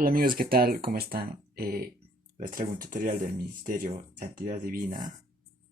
Hola amigos, ¿qué tal? ¿Cómo están? Les traigo un tutorial del Ministerio Santidad Divina,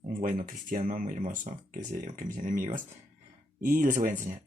un bueno cristiano muy hermoso, que es que mis enemigos, y les voy a enseñar.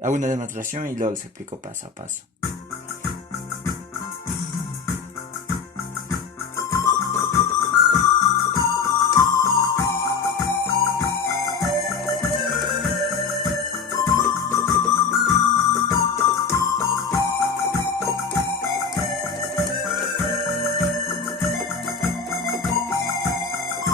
Hago una demostración y luego les explico paso a paso.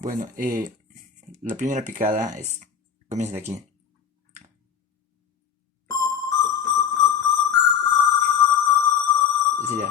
Bueno, la primera picada comienza de aquí. Ese ya.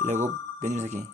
Luego venimos aquí.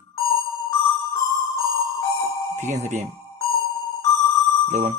Fíjense bien. Luego,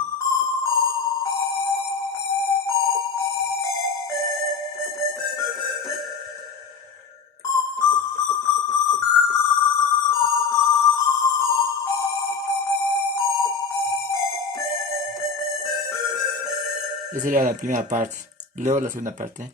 esa sería la primera parte. Luego la segunda parte,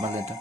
más lento.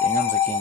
Terminamos aquí.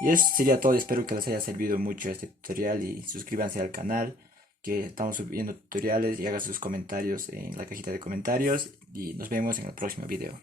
Y eso sería todo, espero que les haya servido mucho este tutorial y suscríbanse al canal, que estamos subiendo tutoriales y hagan sus comentarios en la cajita de comentarios y nos vemos en el próximo video.